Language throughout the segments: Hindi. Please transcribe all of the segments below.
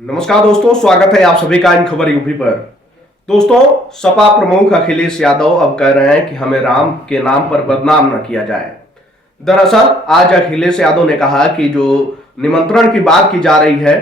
नमस्कार दोस्तों, स्वागत है आप सभी का इन खबर यूपी पर। दोस्तों, सपा प्रमुख अखिलेश यादव अब कह रहे हैं कि हमें राम के नाम पर बदनाम न किया जाए। दरअसल आज अखिलेश यादव ने कहा कि जो निमंत्रण की बात की जा रही है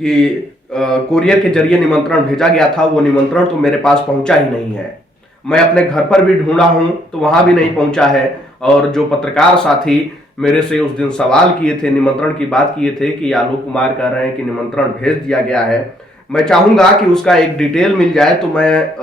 कि कुरियर के जरिए निमंत्रण भेजा गया था, वो निमंत्रण तो मेरे पास पहुंचा ही नहीं है। मैं अपने घर पर भी ढूंढा हूं तो वहां भी नहीं पहुंचा है। और जो पत्रकार साथी मेरे से उस दिन सवाल किए थे, निमंत्रण की बात किए थे कि आलोक कुमार कह रहे हैं कि निमंत्रण भेज दिया गया है, मैं चाहूंगा कि उसका एक डिटेल मिल जाए तो मैं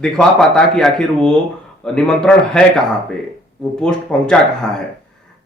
दिखवा पाता कि आखिर वो निमंत्रण है कहां पे, वो पोस्ट पहुंचा कहां है।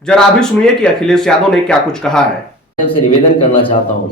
जरा अभी सुनिए कि अखिलेश यादव ने क्या कुछ कहा है। मैं उनसे निवेदन करना चाहता हूं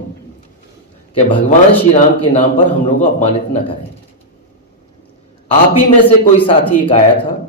कि भगवान श्री राम के नाम पर हम लोग को अपमानित न करें। आप ही में से कोई साथी एक आया था,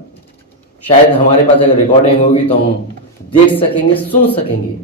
शायद हमारे पास अगर रिकॉर्डिंग होगी तो हम देख सकेंगे, सुन सकेंगे,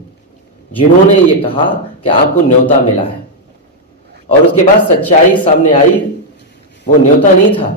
जिन्होंने ये कहा कि आपको न्योता मिला है और उसके बाद सच्चाई सामने आई, वो न्योता नहीं था,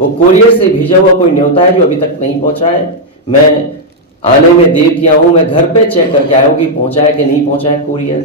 वो कुरियर से भेजा हुआ कोई न्योता है जो अभी तक नहीं पहुंचा है। मैं आने में देर किया हूं, मैं घर पे चेक करके आया हूं कि पहुंचा है कि नहीं पहुंचा है कुरियर।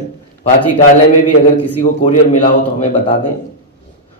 पार्टी कार्यालय में भी अगर किसी को कुरियर मिला हो तो हमें बता दें।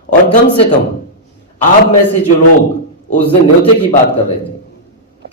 और कम से कम आप में से जो लोग उस दिन न्योते की बात कर रहे थे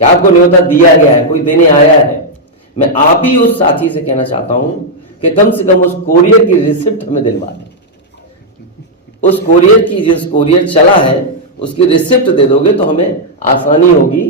कि आपको न्योता दिया गया है, कोई देने आया है, मैं आप ही उस साथी से कहना चाहता हूं कि कम से कम उस कुरियर की रिसिप्ट हमें दिलवा दें। उस कुरियर की, जिस कुरियर चला है उसकी रिसिप्ट दे दोगे तो हमें आसानी होगी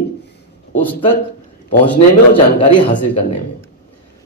उस तक पहुंचने में और जानकारी हासिल करने में।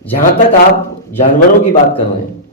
जहां तक आप जानवरों की बात कर रहे हैं,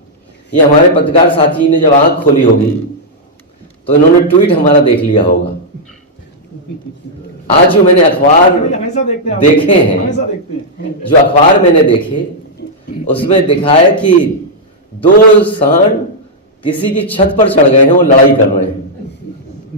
ये हमारे पत्रकार साथी ने जब आंख खोली होगी तो इन्होंने ट्वीट हमारा देख लिया होगा। आज जो मैंने अखबार देखे हैं, जो अखबार मैंने देखे उसमें दिखाया कि दो सांड किसी की छत पर चढ़ गए हैं, वो लड़ाई कर रहे हैं।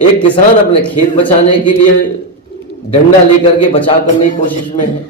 एक किसान अपने खेत बचाने के लिए डंडा लेकर के बचाव करने की कोशिश में है।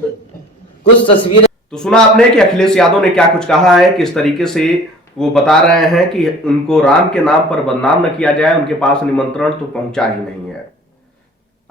कुछ तस्वीरें तो सुना आपने कि अखिलेश यादव ने क्या कुछ कहा है, किस तरीके से वो बता रहे हैं कि उनको राम के नाम पर बदनाम न किया जाए, उनके पास निमंत्रण तो पहुंचा ही नहीं है।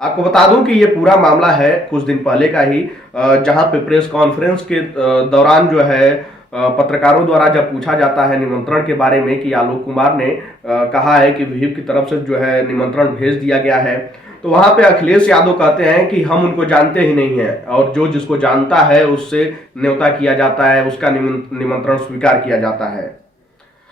आपको बता दूं कि ये पूरा मामला है कुछ दिन पहले का ही, जहां पे प्रेस कॉन्फ्रेंस के दौरान जो है पत्रकारों द्वारा जब पूछा जाता है निमंत्रण के बारे में कि आलोक कुमार ने कहा है कि विहिप की तरफ से जो है निमंत्रण भेज दिया गया है, तो वहां पे अखिलेश यादव कहते हैं कि हम उनको जानते ही नहीं है और जो जिसको जानता है उससे न्योता किया जाता है, उसका निमंत्रण स्वीकार किया जाता है।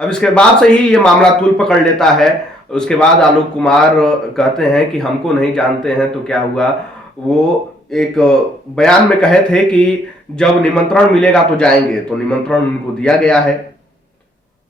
अब इसके बाद से ही ये मामला तूल पकड़ लेता है। उसके बाद आलोक कुमार कहते हैं कि हमको नहीं जानते हैं तो क्या हुआ। वो एक बयान में कहे थे कि जब निमंत्रण मिलेगा तो जाएंगे, तो निमंत्रण उनको दिया गया है।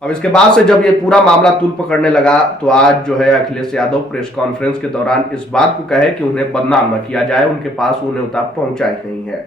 अब इसके बाद से जब ये पूरा मामला तूल पकड़ने लगा तो आज जो है अखिलेश यादव प्रेस कॉन्फ्रेंस के दौरान इस बात को कहे कि उन्हें बदनाम न किया जाए, उनके पास वो न्योता पहुंचा ही नहीं है।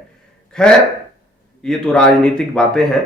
खैर, ये तो राजनीतिक बातें हैं।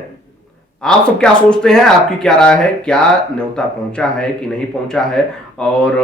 आप सब क्या सोचते हैं, आपकी क्या राय है, क्या न्योता पहुंचा है कि नहीं पहुंचा है? और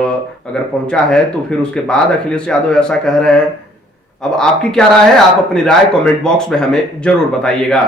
अगर पहुंचा है तो फिर उसके बाद अखिलेश यादव ऐसा कह रहे हैं। अब आपकी क्या राय है? आप अपनी राय कमेंट बॉक्स में हमें जरूर बताइएगा।